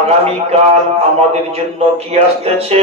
আগামীকাল আমাদের জন্য কি আসতেছে?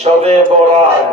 শবে বরাত।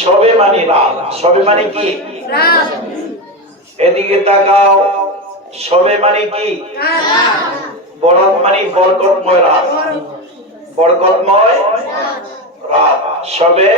শবে মানে রাত, শবে মানে কি? এদিকে তাকাও, শবে মানে কি? বরাত মানে বরকতময় রাত, বরকতময় রাত, শবে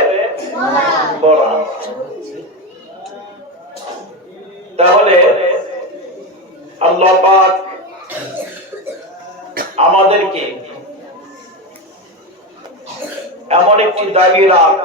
বরাত। তাহলে আল্লাহ পাক আমাদেরকে এমন একটি দামি রাত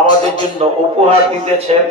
আমাদের জন্য উপহার দিতেছেন,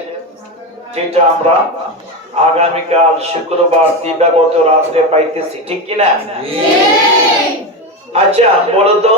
যেটা আমরা আগামীকাল শুক্রবার দিবাগত রাত্রে পাইতেছি, ঠিক কিনা? আচ্ছা বলো তো,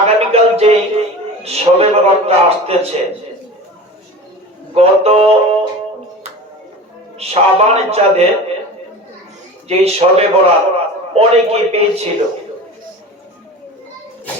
আগামীকাল যে শবে বরাতটা আসতেছে, গত শাবানের চাঁদে যে শবে বরাত অনেকে পেয়েছিল,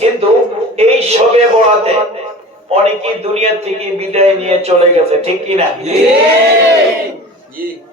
কিন্তু এই শবে বরাতে অনেকে দুনিয়া থেকে বিদায় নিয়ে চলে গেছে, ঠিক কিনা?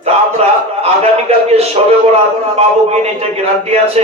তা আমরা আগামীকালকে শবে বরাত পাবো কিনা, এটা গ্যারান্টি আছে?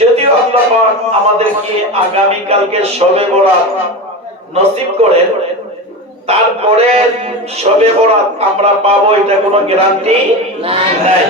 যদিও আল্লাহ পাক আমাদেরকে আগামীকালকে শবে বরাত নসিব করেন, তারপরে শবে বরাত আমরা পাবো এটা কোনো গ্যারান্টি নাই।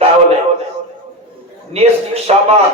তাহলে নিসফ শাবান,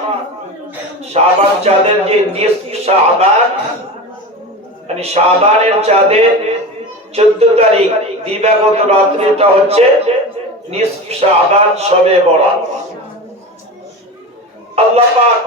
শাবান চাঁদের যে নিসফ শাবান মানে শাবানের চাঁদের 14 তারিখ দিবাগত রাত্রিটা হচ্ছে নিসফ শাবান, শবে বরাত। আল্লাহ পাক,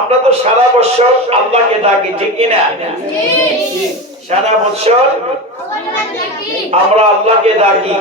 আমরা তো সারা বছর আল্লাহকে ডাকি, ঠিক কিনা? সারা বছর আমরা আল্লাহকে ডাকি,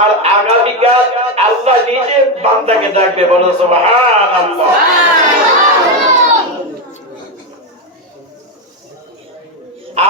আর আগামীকাল আল্লাহ নিজে বান্দাকে ডাকবে, বলো সুবহানাল্লাহ।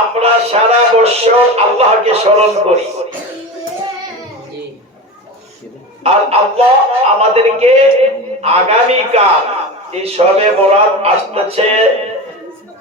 আমরা সারা বছর আল্লাহকে স্মরণ করি, আর আল্লাহ আমাদেরকে আগামীকাল এই শবে বরাত আসতেছে,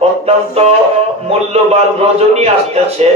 অত্যন্ত মূল্যবান রজনী আসতেছে।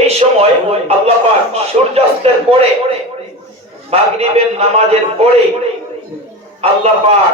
এই সময় আল্লাহ পাক সূর্যাস্তের পরে, মাগরিবের নামাজের পরে আল্লাহ পাক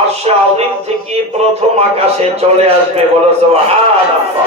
আরশে আযীম থেকে প্রথম আকাশে চলে আসবে, বলো সুবহানাল্লাহ।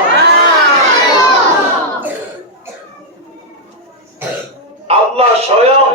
আল্লাহ স্বয়ং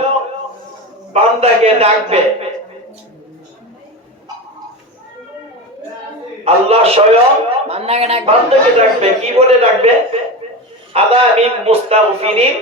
বান্দাকে ডাকবে, আল্লাহ স্বয়ং বান্দাকে ডাকবে। কি বলে ডাকবে? আলা মিন মুস্তাগফিরিন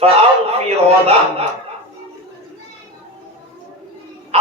ফাআগফির লাহ।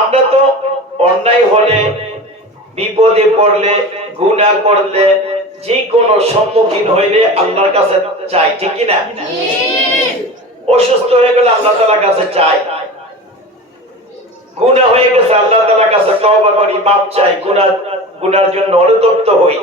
আমরা তো অন্যায় হলে, বিপদে পড়লে, গুনাহ করলে, যে কোনো সম্মুখীন হইলে আল্লাহর কাছে চাই, ঠিক কি না? অসুস্থ হয়ে গেলে আল্লাহ তাআলার কাছে চাই, গুনাহ হয়ে গেছে আল্লাহ তাআলার কাছে তওবা করি, মাপ চাই, গুনার জন্য অনুতপ্ত হই।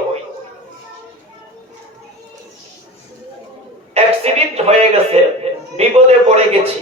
অ্যাক্সিডেন্ট হয়ে গেছে, বিপদে পড়ে গেছি,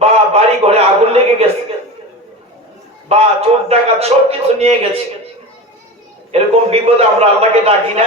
বা বাড়ি ঘরে আগুন লেগে গেছে, বা চোর ডাকাত সবকিছু নিয়ে গেছে, এরকম বিপদে আমরা আল্লাহকে ডাকি না?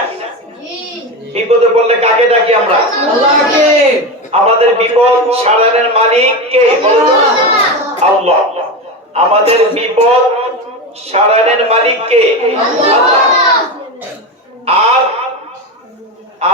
বিপদে পড়লে কাকে ডাকি আমরা? আল্লাহকে। আমাদের বিপদ সারানোর মালিক কে? আল্লাহ। আমাদের বিপদ সারানোর মালিক কে? আল্লাহ। আর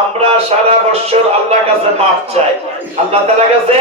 আমরা সারা বছর আল্লাহর কাছে মাপ চাই, আল্লাহ তাআলার কাছে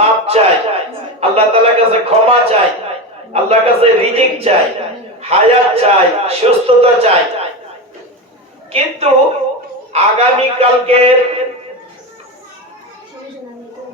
মাপ চাই, আল্লাহ তাআলার কাছে ক্ষমা চাই, আল্লাহর কাছে রিজিক চাই, হায়াত চাই, সুস্থতা চাই। কিন্তু আগামী কালকের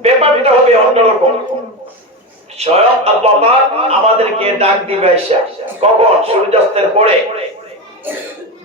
ব্যাপারটা হবে অন্যরকম। স্বয়ং আল্লাহ পাক আমাদেরকে ডাক দিবে, কখন? সূর্যাস্তের পরে,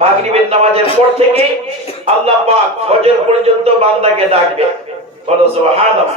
মাগরিবের নামাজের পর থেকে আল্লাহ পাক ফজর পর্যন্ত বান্দাকে ডাকবে, বলো সুবহানাল্লাহ।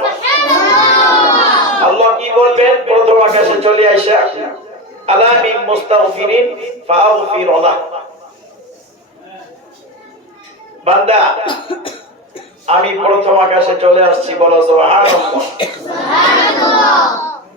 আল্লাহ কি বলবেন? প্রথম আকাশে চলে আইসা আলা মিন মুস্তাগফিরিন ফাআগফির লাহ। বান্দা, আমি প্রথম আকাশে চলে আসছি, বলো সুবহানাল্লাহ।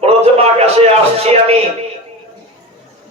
প্রথম আকাশে আসছি আমি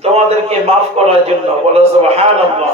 তোমাদেরকে মাফ করার জন্য, বলো সুবহানাল্লাহ।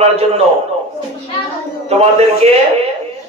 করার জন্য, তোমাদেরকে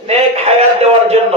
নেক হায়াত দেওয়ার জন্য,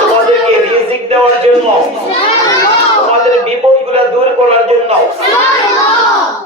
তোমাদেরকে রিজিক দেওয়ার জন্য, তোমাদের বিপদগুলো দূর করার জন্য।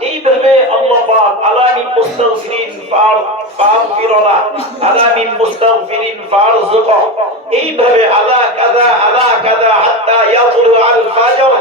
এইভাবে আল্লাহ পাক আলামিন মুস্তাগফিরিন ফাগফিরনা, আলামিন মুস্তাগফিরিন ফারযুকা, এইভাবে আলা কাদা হাত্তা ইয়াতুলু আল ফাজর,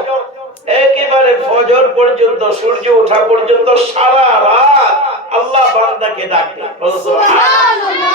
একেবারে ফজর পর্যন্ত, সূর্য ওঠা পর্যন্ত সারা রাত আল্লাহ বান্দাকে ডাকে। সুবহানাল্লাহ।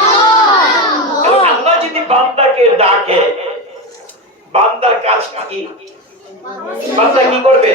আল্লাহ যদি বান্দাকে ডাকে, বান্দার কাজ কি? বান্দা কি করবে?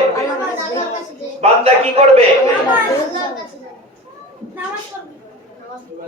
বান্দা কি করবে?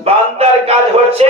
বান্দার কাজ হচ্ছে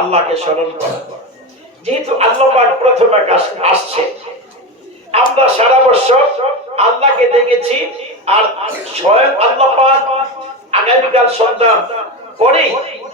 আল্লাহকে স্মরণ করা। যেহেতু আল্লাহ পাক প্রথমে আসছে, আমরা সারা বছর আল্লাহকে দেখেছি, আর স্বয়ং আল্লাহ পাক আগামীকাল সন্ধ্যা পরেই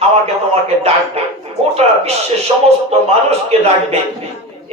আমাকে তোমাকে ডাকবে, গোটা বিশ্বের সমস্ত মানুষকে ডাকবে,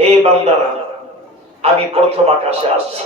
এই বান্দারা আমি প্রথম আকাশে আসছি,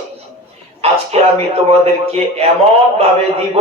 আজকে আমি তোমাদেরকে এমন ভাবে দিব,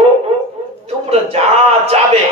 তোমরা যা চাবে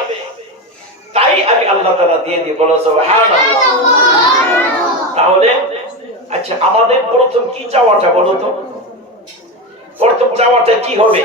তাই আমি আল্লাহ তাআলা দিয়ে দিব। বলো সুবহানাল্লাহ। তাহলে আচ্ছা, আমাদের প্রথম কি চাওয়াটা বলো তো? প্রথম চাওয়াটা কি হবে?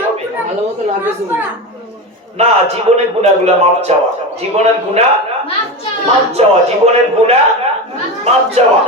না, জীবনের গুনাহগুলো মাফ চাওয়া, জীবনের গুনাহ মাফ চাওয়া, জীবনের গুনাহ মাফ চাওয়া।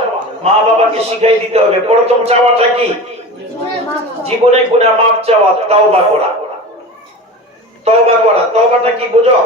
মা বাবাকে শিখাই দিতে হবে প্রথম চাওয়াটা কি? জীবনের গুনাহ মাফ চাওয়া, তওবা করা। তওবা করা, তওবাটা কি বুঝো?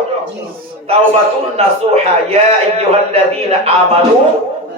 তাওবাতুন নাসুহা, ইয়া আইয়ুহাল্লাযীনা আমানু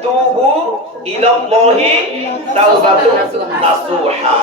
তুবু ইলাল্লাহি তাওবাতুন নাসুহা।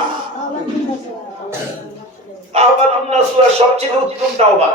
তাওবাতুন নাসুহা সবচেয়ে উত্তম তাওবা,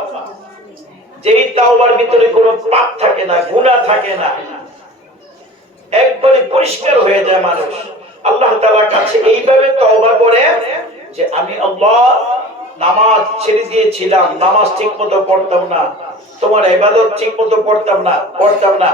যেই তাওবার ভিতরে কোনো পাপ থাকে না, গুনাহ থাকে না, একবারে পরিষ্কার হয়ে যায় মানুষ আল্লাহ তাআলার কাছে। এইভাবে তওবা করে যে আমি আল্লাহ নামাজ ছেড়ে দিয়েছিলাম, নামাজ ঠিকমতো পড়তাম না, তোমার ইবাদত ঠিকমতো করতাম না,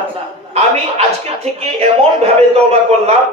আমি আজকে থেকে এমন ভাবে তওবা করলাম,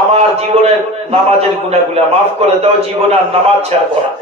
আমার জীবনের নামাজের গুনাহগুলো মাফ করে দাও, জীবন আর নামাজ ছাড়বো না।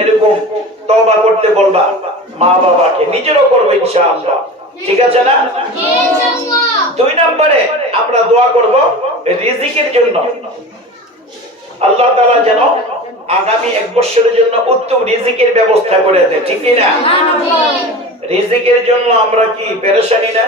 এরকম তওবা করতে বলবা মা বাবাকে, নিজেরও করবো ইনশাআল্লাহ। ঠিক আছে না? দুই নম্বরে আমরা দোয়া করব রিজিকের জন্য। আল্লাহ তাআলা যেন আগামী এক বছরের জন্য উত্তম রিজিকের ব্যবস্থা করে দেয়। ঠিক না? রিজিকের জন্য আমরা কি পেরেশানি না?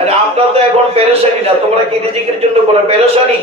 আরে আমরা তো এখন পেরেশানি না, তোমরা কি রিজিকের জন্য কোনো পেরেশানি?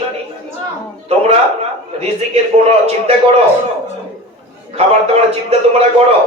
তোমরা রিজিকের কোনো চিন্তা করো? খাবার দাবার চিন্তা তোমরা করো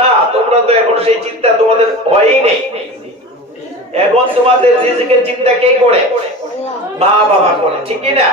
না? তোমরা তো এখন সেই চিন্তা তোমাদের হয়ই নেই। এখন তোমাদের রিজিকের চিন্তা কে করে? মা বাবা করে। ঠিক না?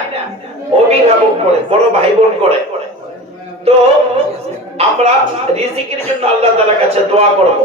অভিভাবক করে, বড় ভাই বোন করে। তো আমরা রিজিকের জন্য আল্লাহ তাআলার কাছে দোয়া করব।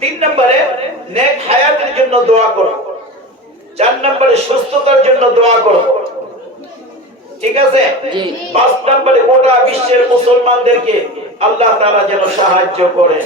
তিন নম্বরে নেক হায়াতের জন্য দোয়া করব। চার নম্বরে সুস্থতার জন্য দোয়া করব। ঠিক আছে? পাঁচ নম্বরে গোটা বিশ্বের মুসলমানদেরকে আল্লাহ তাআলা যেন সাহায্য করে,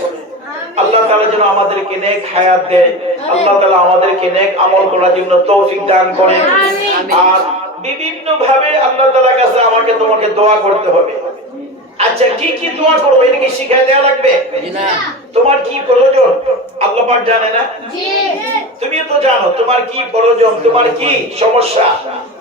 আল্লাহ তাআলা যেন আমাদেরকে নেক হায়াত দেয়, আল্লাহ তাআলা আমাদেরকে নেক আমল করার জন্য তৌফিক দান করেন। আর বিভিন্ন ভাবে আল্লাহ তাআলার কাছে আমাকে তোমাকে দোয়া করতে হবে। আচ্ছা, কি কি দোয়া করব এটা কি শিখাই দেয়া লাগবে? না। তোমার কি প্রয়োজন আল্লাহ পাক জানে না? জি। তুমিও তো জানো তোমার কি প্রয়োজন, তোমার কি সমস্যা,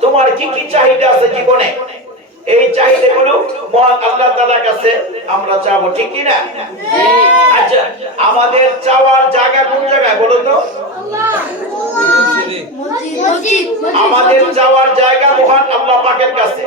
তোমার কি কি চাহিদা আছে জীবনে। এই চাহিদাগুলো মহান আল্লাহ তাআলার কাছে আমরা চাবো। ঠিক কি না? জি। আচ্ছা, আমাদের চাওয়ার জায়গা কোন জায়গায় বলো তো? আমাদের চাওয়ার জায়গা মহান আল্লাহ পাকের কাছে।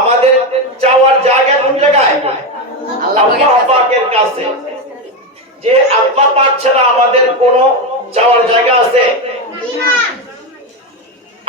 আমাদের চাওয়ার জায়গা কোন জায়গায়? আল্লাহ পাকের কাছে। যে আল্লাহ পাক ছাড়া আমাদের কোনো চাওয়ার জায়গা আছে?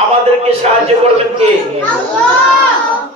আমাদেরকে সাহায্য করবেন কে? আল্লাহ।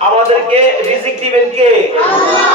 আমাদেরকে রিজিক দিবেন কে? আল্লাহ।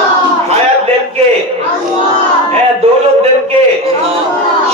হায়াত দেন কে? আল্লাহ। হ্যাঁ, দৌলত দেন কে? আল্লাহ।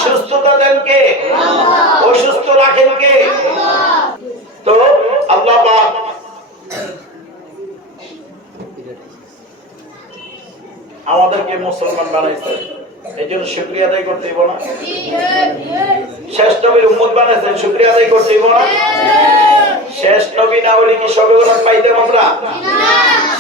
সুস্থতা দেন কে? আল্লাহ। অসুস্থ রাখেন কে? আল্লাহ। তো আল্লাহ পাক আমাদেরকে মুসলমান বানাইছে, এই জন্য শুকরিয়া আদায় করতে হইব না? শেষ নবীর উম্মত বানাইছেন, শুকরিয়া আদায় করতে হইব না? শেষ নবী না হলে কি শবে বরাত পাইতাম আমরা?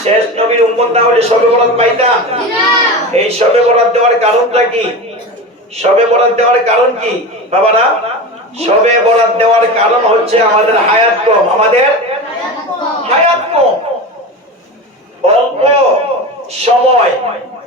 শেষ নবীর উম্মত না হলে শবে বরাত পাইতাম? এই শবে বরাত দেওয়ার কারণটা কি? শবে বরাত দেওয়ার কারণ কি বাবারা? শবে বরাত দেওয়ার কারণ হচ্ছে আমাদের হায়াত কম। আমাদের হায়াত কম, অল্প সময়,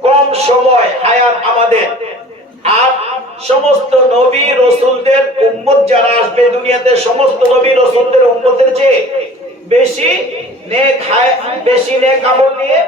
কম সময় হায়াত আমাদের। আর সমস্ত নবী রাসূলদের উম্মত যারা আসবে দুনিয়াতে, সমস্ত নবী রাসূলদের উম্মতের চেয়ে বেশি নেক বেশি নেক আমল নিয়ে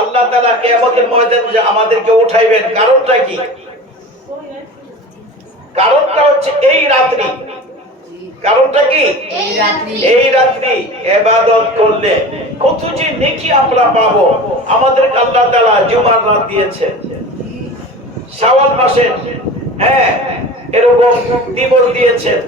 আল্লাহ তাআলা কিয়ামতের ময়দানে আমাদেরকে উঠাইবেন। কারণটা কি? কারণটা হচ্ছে এই রাত্রি। কারণটা কি? এই রাত্রি ইবাদত করলে কত যে নেকি আমরা পাবো। আমাদের আল্লাহ তাআলা জুমার রাত দিয়েছেন, শাওয়াল মাসে এরকম দিবস দিয়েছেন,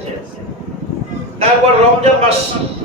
তারপর রমজান মাস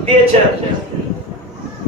দিয়েছেন।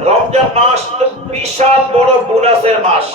রমজান মাস তো বিশাল বড় বোনাসের মাস।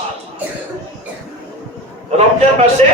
রমজান মাসে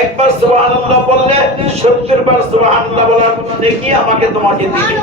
একবার সুবহানাল্লাহ বললে 70 বার সুবহানাল্লাহ বলার নেকি আমাকে তোমাকে দিবে।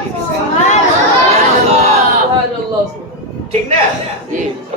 ঠিক না?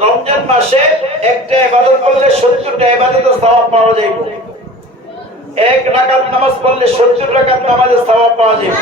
রমজান মাসে একটা ইবাদত করলে 70টা ইবাদতের সওয়াব পাওয়া যাবে। এক রাকাত নামাজ পড়লে 70 রাকাত নামাজের সওয়াব পাওয়া যাবে।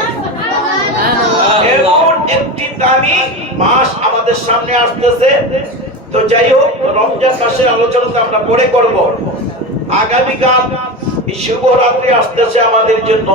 এমন একটি দামি মাস আমাদের সামনে আসতেছে। তো যাই হোক, রমজান মাসের আলোচনা আমরা পরে করব। আগামীকাল শুভ রাত্রি আসতেছে আমাদের জন্য,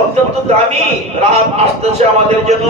অত্যন্ত দামি রাত আসতেছে আমাদের জন্য।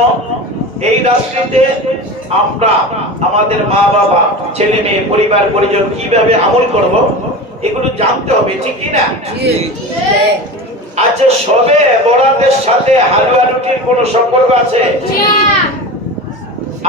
এই রাত্রিতে আমরা আমাদের মা বাবা, ছেলে মেয়ে, পরিবার পরিজন কিভাবে আমল করব এগুলো জানতে হবে, ঠিক কি না? আচ্ছা, শবে বরাতের সাথে হালুয়া রুটির কোনো সম্পর্ক আছে?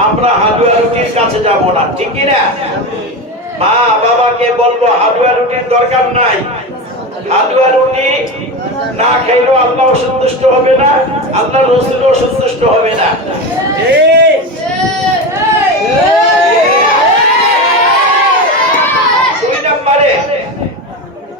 আমরা হালুয়া রুটির কাছে যাব না, ঠিক কি না? মা বাবাকে বলবো হালুয়া রুটির দরকার নাই। হালুয়া রুটি না খাইলেও আল্লাহ সন্তুষ্ট হবে না, আল্লাহ রাসূলও সন্তুষ্ট হবে না।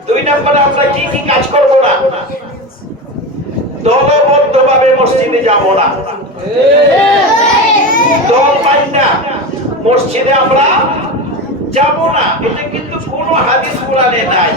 দুই নম্বরে আমরা কি কি কাজ করব না? দলবদ্ধভাবে মসজিদে যাব না। দল বাইনা মসজিদে আমরা যাব না। এটা কিন্তু কোনো হাদিস কোরআনে নাই।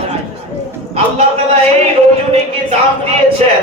আল্লাহ তাআলা এই রজনীকে দাম দিয়েছেন।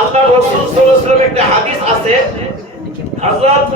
আল্লাহ রাসূল সাল্লাল্লাহু আলাইহি ওয়াসাল্লাম একটা হাদিস আছে, হযরত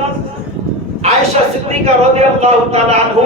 আয়েশা সিদ্দিকা রাদিয়াল্লাহু তাআলা আনহু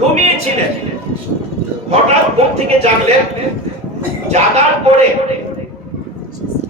ঘুমিয়েছিলেন। হঠাৎ ঘুম থেকে জাগলেন। জাগার পরে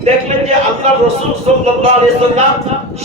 দেখলেন যে আল্লাহ রাসূল সাল্লাল্লাহু আলাইহি ওয়াসাল্লাম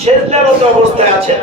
সিজদারত অবস্থায় আছেন।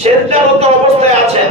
সিজদারত অবস্থায় আছেন।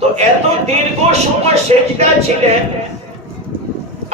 তো এত দীর্ঘ সময় সিজদায় ছিলেন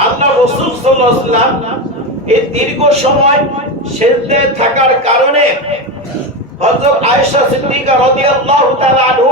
আল্লাহ রাসূল সাল্লাল্লাহু আলাইহি ওয়াসাল্লাম। এই দীর্ঘ সময় সিজদায় থাকার কারণে হযরত আয়েশা সিদ্দিকা রাদিয়াল্লাহু তাআলা আনহু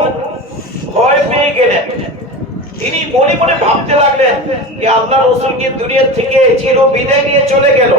ভয় পেয়ে গেলেন। তিনি মনে মনে ভাবতে লাগলেন যে আল্লাহ রাসূল কি দুনিয়া থেকে চির বিদায় নিয়ে চলে গেল।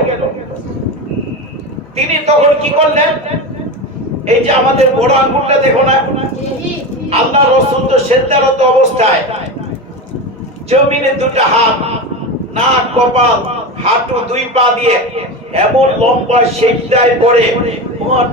তিনি তখন কি করলেন? এই যে আমাদের বড় আঙ্গুলটা দেখো না, আল্লাহ রাসূল তো সিজদারত অবস্থায় জমিনে দুটো হাত, নাক, কপাল, হাঁটু, দুই পা দিয়ে এমন লম্বা সিজদায় পড়ে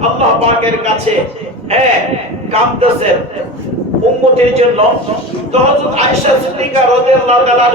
আল্লাহ পাকের কাছে কাঁদতেছেন উম্মতের জন্য। তো হযরত আয়েশা সিদ্দিকা রাদিয়াল্লাহু তাআলা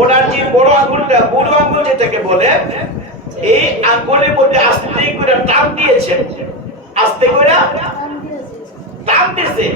ওনার যে বড় আঙ্গুলটা, বুড়ো আঙ্গুল যেটাকে বলে, এই আঙ্গুলের মধ্যে আস্তে করে টান দিয়েছেন। আস্তে করে টান দিয়েছে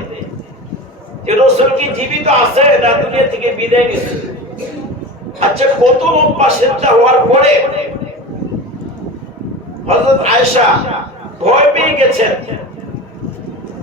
যে রাসূল কি জীবিত আছে না দুনিয়া থেকে বিদায় নিয়েছে। আচ্ছা, কত লম্বা সিজদা হওয়ার পরে হযরত আয়েশা ভয় পেয়ে গেছেন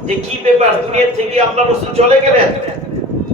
যে কি ব্যাপার, দুনিয়া থেকে আল্লাহ রাসূল চলে গেলেন,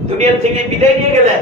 দুনিয়া থেকে বিদায় নিয়ে গেলেন।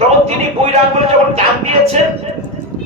তখন তিনি বুড়ো আঙ্গুলে যখন টান দিয়েছেন,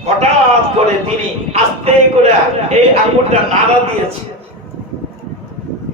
হঠাৎ করে তিনি আস্তে করে এই আঙ্গুলটা নাড়া দিয়েছেন।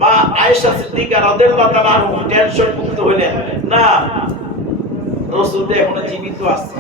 মা আয়েশা সিদ্দিকা রাদিয়াল্লাহু তাআলা টেনশন মুক্ত হলেন, না রাসূল তো এখনো জীবিত আছে।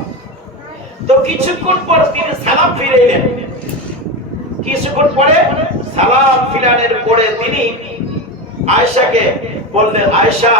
তো কিছুক্ষণ পর তিনি সালাম ফিরাইলেন। কিছুক্ষণ পরে সালাম ফিরানোর পরে তিনি আয়েশাকে বললেন, আয়েশা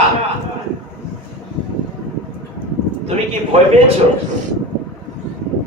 তুমি কি ভয় পেয়েছো?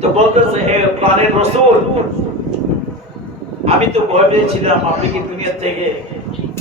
তো বলতেছে, হে প্রাণের রাসূল, আমি তো ভয় পেয়েছিলাম আপনি কি দুনিয়া থেকে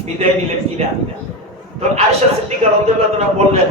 বিদায় নিলেন কিনা। তখন আয়েশা সিদ্দিকা রাদিয়াল্লাহু তাআলা বললেন,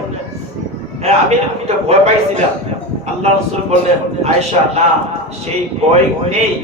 হ্যাঁ আমি একটু ভয় পাইছিলাম। আল্লাহ রাসূল বললেন, আয়েশা না, সেই ভয় নেই,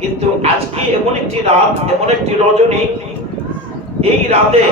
কিন্তু আজকে এমন একটি রাত, এমন একটি রজনী, এই রাতে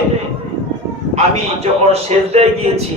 আমি যখন সিজদায় গিয়েছি,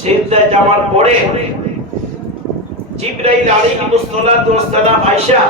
সিজদায় যাওয়ার পরে জিবরাইল আলাইহিস সালাতু ওয়াস সালাম আয়েশা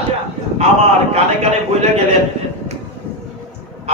আমার কানে কানে বলে গেলেন,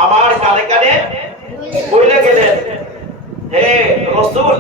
আমার কানে কানে বলে গেলেন, হে রাসূল,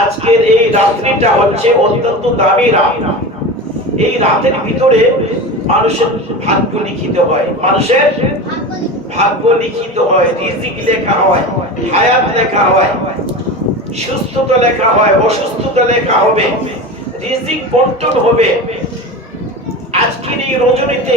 আজকের এই রাত্রিটা হচ্ছে অত্যন্ত দামি রাত। এই রাতের ভিতরে মানুষের ভাগ্য লিখিত হয়, মানুষের ভাগ্য লিখিত হয়, রিজিক লেখা হয়, হায়াত লেখা হয়, সুস্থতা লেখা হয়, অসুস্থতা লেখা হবে, রিজিক বন্টন হবে। আজকের এই রজনীতে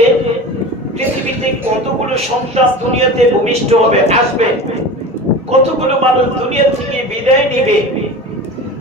পৃথিবীতে কতগুলো সন্তান দুনিয়াতে ভূমিষ্ঠ হবে, আসবে, কতগুলো মানুষ দুনিয়া থেকে বিদায় নেবে,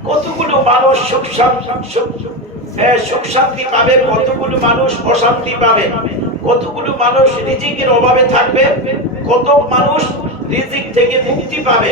কতগুলো মানুষ সুখ শান্তি পাবে, কতগুলো মানুষ অশান্তি পাবে, কতগুলো মানুষ রিজিকের অভাবে থাকবে, কত মানুষ রিজিক থেকে মুক্তি পাবে,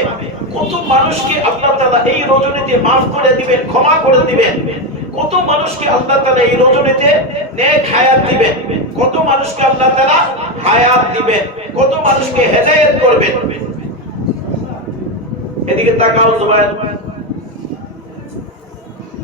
কত মানুষকে আল্লাহ তাআলা এই রজনীতে মাফ করে দিবেন, ক্ষমা করে দিবেন, কত মানুষকে আল্লাহ তাআলা এই রজনীতে নেক হায়াত দিবেন, কত মানুষকে আল্লাহ তাআলা হায়াত দিবেন, কত মানুষকে হেদায়েত করবেন। এদিকে তাকাও জুবাইর।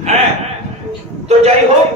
হ্যাঁ, তো যাই হোক,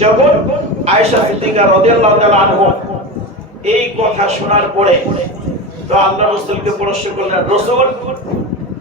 যখন আয়েশা সিদ্দিকা রাদিয়াল্লাহু তাআলা আনহা এই কথা শোনার পরে তো আল্লাহ রাসূলকে প্রশ্ন করলেন, রাসূল,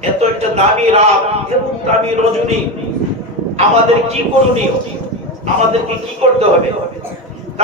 এত একটা দামি রাত, এত দামি রজনী, আমাদের কি করণীয়, আমাদেরকে কি করতে হবে?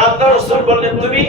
আল্লাহ রাসূল বললেন, তুমি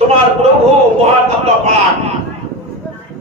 তোমার প্রভু মহান আল্লাহ পাক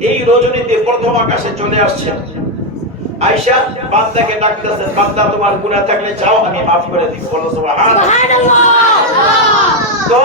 এই রজনীতে প্রথম আকাশে চলে আসছেন। আয়েশা বান্দাকে ডাকতেছেন, বান্দা তোমার গুনাহ থাকলে চাও, আমি maaf করে দিব। বলো সুবহানাল্লাহ। তো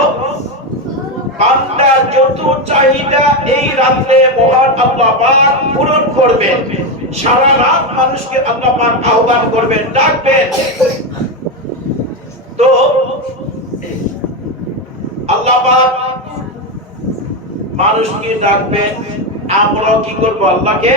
বান্দার যত চাহিদা এই রাতে মহান আল্লাহ পাক পূরণ করবেন। সারা রাত মানুষকে আল্লাহ পাক আহ্বান করবেন, ডাকবেন। তো আল্লাহ পাক মানুষকে ডাকবেন, আমরা কি করব? আল্লাহকে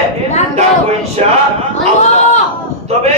ডাকবো ইনশাআল্লাহ। তবে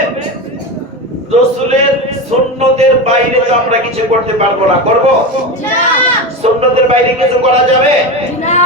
রাসূলের সুন্নতের বাইরে তো আমরা কিছু করতে পারবো না, করব না। সুন্নতের বাইরে কিছু করা যাবে না।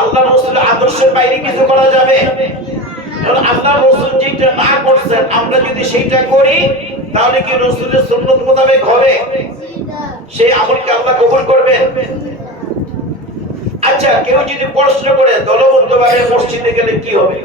আল্লাহ রাসূলের আদর্শের বাইরে কিছু করা যাবে না। আল্লাহ রাসূল যেটা না করছেন আমরা যদি সেইটা করি, তাহলে কি রাসূলের সুন্নত মোতাবেক হবে? সেই আমলকে আল্লাহ কবুল করবেন? আচ্ছা, কেউ যদি প্রশ্ন করে দলবদ্ধভাবে মসজিদে গেলে কি হবে?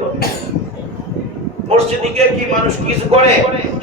মসজিদে গিয়ে কি মানুষ কিছু করে?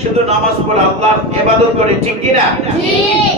শুধু নামাজ পড়ে, আল্লাহর ইবাদত করে, ঠিক কি না? ঠিক।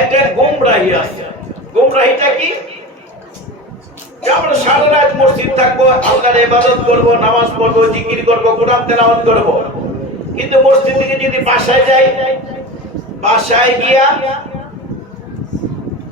একটা গুমরাহি আছে। গুমরাহিটা কি? আমরা সারা রাত মসজিদ থাকবো, আল্লাহর ইবাদত করব, নামাজ পড়বো, জিকির করব, কোরআন তেলাওয়াত করব, কিন্তু মসজিদ থেকে যদি বাসায় যাই, বাসায় গিয়া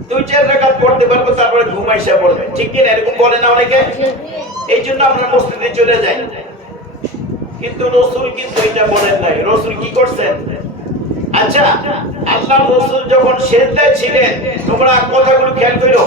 2-4 রাকাত পড়তে পারবো, তারপরে ঘুমাইসা পড়বে, ঠিক কি না? এরকম বলে না অনেকে? এই জন্য আমরা মসজিদে চলে যাই। কিন্তু রাসূল কিন্তু এটা বলেন নাই। রাসূল কি করছেন? আচ্ছা, আল্লাহ রাসূল যখন সিজদায় ছিলেন, তোমরা কথাগুলো খেয়াল করো,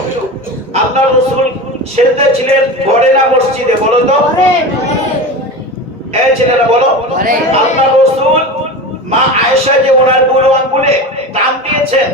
আল্লাহ রাসূল সিজদায় ছিলেন ঘরে না মসজিদে? বলো তো। এই ছেলেরা বলো। আল্লাহ রাসূল মা আয়েশা যে ওনার বুড়ো আঙ্গুলে টান দিয়েছেন,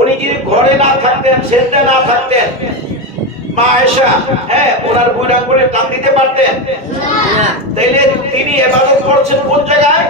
উনি যদি ঘরে না থাকতেন, সিজদায় না থাকতেন, মা আয়েশা ওনার বুড়ো আঙ্গুলে টান দিতে পারতেন না। তাইলে তিনি ইবাদত করছেন কোন জায়গায়?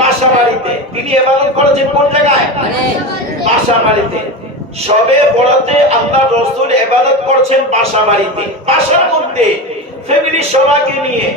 বাসা বাড়িতে। তিনি ইবাদত করেছেন কোন জায়গায়? বাসা বাড়িতে। সবে বরাতে আল্লাহ রাসূল ইবাদত করছেন বাসা বাড়িতে, বাসার মধ্যে ফ্যামিলি সবাইকে নিয়ে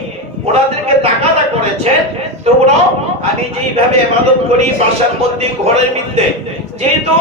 ওনাদেরকে তাকাদা করেছেন। তোমরাও আমি যেইভাবে ইবাদত করি বাসার মধ্যে, ঘরের মধ্যে, যেহেতু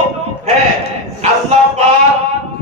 আল্লাহ পাক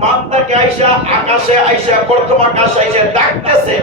বান্দাকে আয়েশা আকাশে আয়েশা প্রথম আকাশে আয়েশা ডাকতেছে।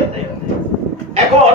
এখন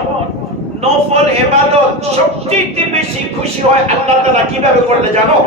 নফল ইবাদত সবচেয়ে বেশি খুশি হয় আল্লাহ তাআলা কিভাবে করলে জানো?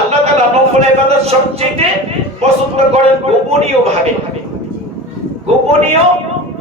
আল্লাহ তাআলা নফল ইবাদত সবচেয়ে পছন্দ করেন গোপনীয় ভাবে। গোপনীয়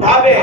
ভাবে,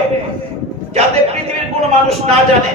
যাতে পৃথিবীর কোনো মানুষ না জানে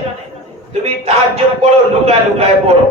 তুমি তাহাজ্জুদ করো, লুকায় লুকায় পড়ো,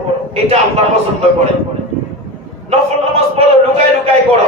এটা আল্লাহ পছন্দ করে। নফল নামাজ পড়ো, লুকায় লুকায় করো।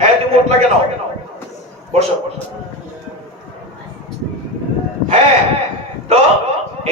হ্যাঁ, তুমি উঠলা কেন? বসো। হ্যাঁ, তো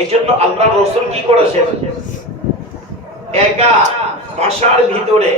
এই জন্য আল্লাহ রাসূল কি করেছেন? একা বাসার ভিতরে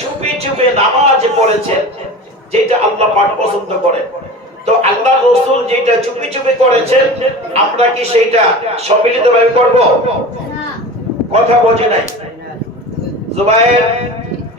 চুপে চুপে নামাজ পড়েছেন, যেটা আল্লাহ পাক পছন্দ করেন। তো আল্লাহ রাসূল যেটা চুপে চুপে করেছেন, আমরা কি সেইটা সম্মিলিতভাবে করব? কথা বোঝে নাই। জুবায়ের,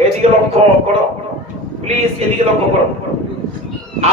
এদিকে লক্ষ্য করো প্লিজ, এদিকে লক্ষ্য করো।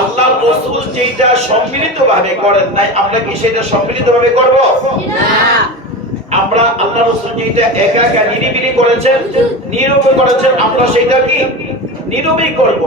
আল্লাহ রাসূল যেটা সম্মিলিতভাবে করেন নাই, আমরা কি সেটা সম্মিলিতভাবে করব? না। আমরা আল্লাহ রাসূল যেটা একা একা নিরিবিলি করেছেন, নীরবে করেছেন, আমরা সেটা কি নীরবেই করব,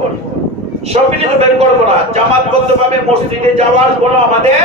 সম্মিলিতভাবে করব না। জামাতবদ্ধভাবে মসজিদে যাওয়ার কোনো আমাদের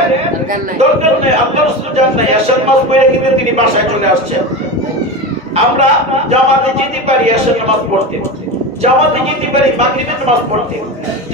দরকার নেই। আল্লাহ রাসূল যান নাই, এশার নামাজ পড়ে কিন্তু তিনি বাসায় চলে আসছেন। আমরা জামাতে যেতে পারি এশার নামাজ পড়তে, জামাতে যেতে পারি মাগরিবের নামাজ পড়তে,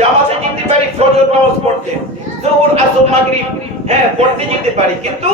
জামাতে যেতে পারি ফজর নামাজ পড়তে, যোহর আসর মাগরিব হ্যাঁ পড়তে যেতে পারি, কিন্তু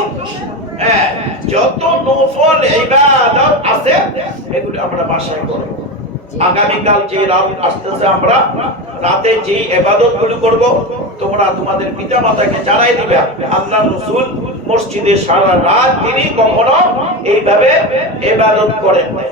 হ্যাঁ যত নফল ইবাদত আছে এগুলো আমরা বাসায় করব। আগামীকাল যে রাত আসতেছে, আমরা রাতে যে ইবাদত গুলো করব, তোমরা তোমাদের পিতামাতাকে জানাই দিবে। আল্লাহ রাসূল মসজিদে সারা রাত তিনি কখনো এইভাবে ইবাদত করেন না।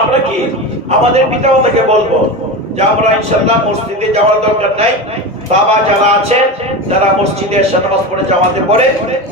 আমরা কি আমাদের পিতামাতাকে বলবো যে আমরা ইনশাআল্লাহ মসজিদে যাওয়ার দরকার নাই, বাবা যারা আছেন তারা মসজিদে এসে নামাজ পড়ে জামাতে পড়ে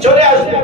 চলে আসবে।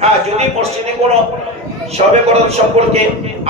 হ্যাঁ, যদি মসজিদে কোনো শবে বরাত সম্পর্কে,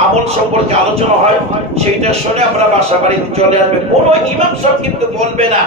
আমল সম্পর্কে আলোচনা হয়, সেইটা শুনে আমরা বাসা বাড়িতে চলে আসবে। কোনো ইমাম সাহেব কিন্তু বলবে না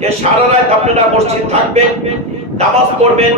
যে সারা রাত আপনারা মসজিদ থাকবেন, নামাজ পড়বেন,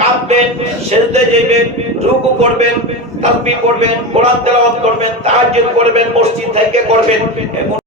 কাঁদবেন, সেজদায় যাবেন, রুকু করবেন, তাসবিহ করবেন, কোরআন তেলাওয়াত করবেন, তাহাজ্জুদ করবেন, মসজিদ থেকে করবেন।